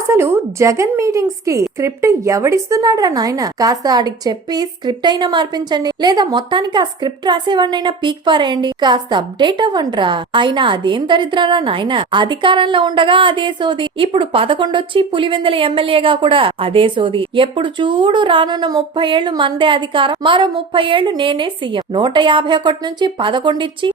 అసలు జగన్ మీటింగ్స్ కి స్క్రిప్ట్ ఎవడిస్తున్నాడు రా నాయన? కాస్త ఆడికి చెప్పి స్క్రిప్ట్ అయినా మార్పించండి, లేదా మొత్తానికి ఆ స్క్రిప్ట్ రాసేవాడినైనా పీక్ పారేయండి, కాస్త అప్డేట్ అవ్వండిరా. అయినా అదేం దరిద్రరా నాయన, అధికారంలో ఉండగా అదే సోది, ఇప్పుడు 11 వచ్చి పులివెందుల ఎమ్మెల్యేగా కూడా అదే సోది. ఎప్పుడు చూడు రానున్న 30 ఏళ్లు మందే అధికారం, మరో 30 ఏళ్లు నేనే సీఎం, 151 నుంచి 11 ఇచ్చి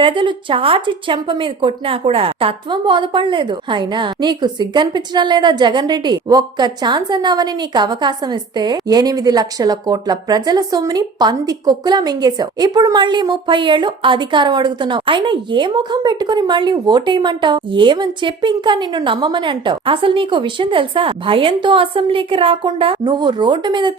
ప్రజలు చాచి చెంప మీద కొట్టినా కూడా తత్వం బోధపడలేదు. అయినా నీకు సిగ్గనిపించడం లేదా జగన్ రెడ్డి? ఒక్క ఛాన్స్ అన్నావని నీకు అవకాశం ఇస్తే 8 లక్షల కోట్ల ప్రజల సొమ్ముని పంది కొక్కులా మింగేశావు. ఇప్పుడు మళ్ళీ 30 ఏళ్లు అధికారం అడుగుతున్నావు. అయినా ఏ ముఖం పెట్టుకుని మళ్ళీ ఓటేయమంటావు? ఏమని చెప్పి ఇంకా నిన్ను నమ్మమని అంటావు? అసలు నీకు విషయం తెలుసా? భయంతో అసెంబ్లీకి రాకుండా నువ్వు రోడ్డు మీద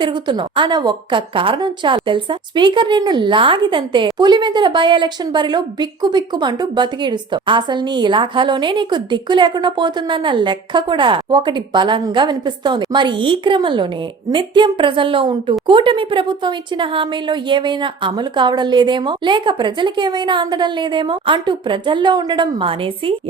తిరుగుతున్నావు అన్న ఒక్క కారణం చాలు తెలుసా? స్పీకర్ నిన్ను లాగిదంతే పులివెందుల బై ఎలక్షన్ బరిలో బిక్కు బిక్కుమంటూ బతికిడుస్తావు. అసలు నీ ఇలాఖాలోనే నీకు దిక్కు లేకుండా పోతుందన్న లెక్క కూడా ఒకటి బలంగా వినిపిస్తోంది. మరి ఈ క్రమంలోనే నిత్యం ప్రజల్లో ఉంటూ కూటమి ప్రభుత్వం ఇచ్చిన హామీల్లో ఏవైనా అమలు కావడం లేదేమో, లేక ప్రజలకు ఏవైనా అందడం లేదేమో అంటూ ప్రజల్లో ఉండడం మానేసి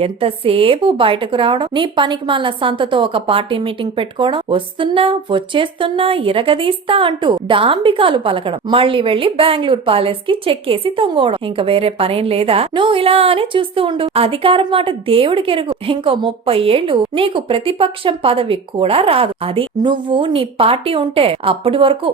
ఎంతసేపు బయటకు రావడం, నీ పనికిమాలిన సంతతో ఒక పార్టీ మీటింగ్ పెట్టుకోవడం, వస్తున్నా వచ్చేస్తున్నా ఇరగదీస్తా అంటూ డాంబికాలు పలకడం, మళ్ళీ వెళ్లి బెంగళూరు ప్యాలెస్ కి చెక్కేసి తొంగోవడం, ఇంకా వేరే పనేం లేదా? నువ్వు ఇలానే చూస్తూ ఉండు. అధికారం మాట దేవుడికి ఎరుగు. ఇంకో 30 ఏళ్లు నీకు ప్రతిపక్షం పదవి కూడా రాదు. అది నువ్వు నీ పార్టీ ఉంటే అప్పటి వరకు.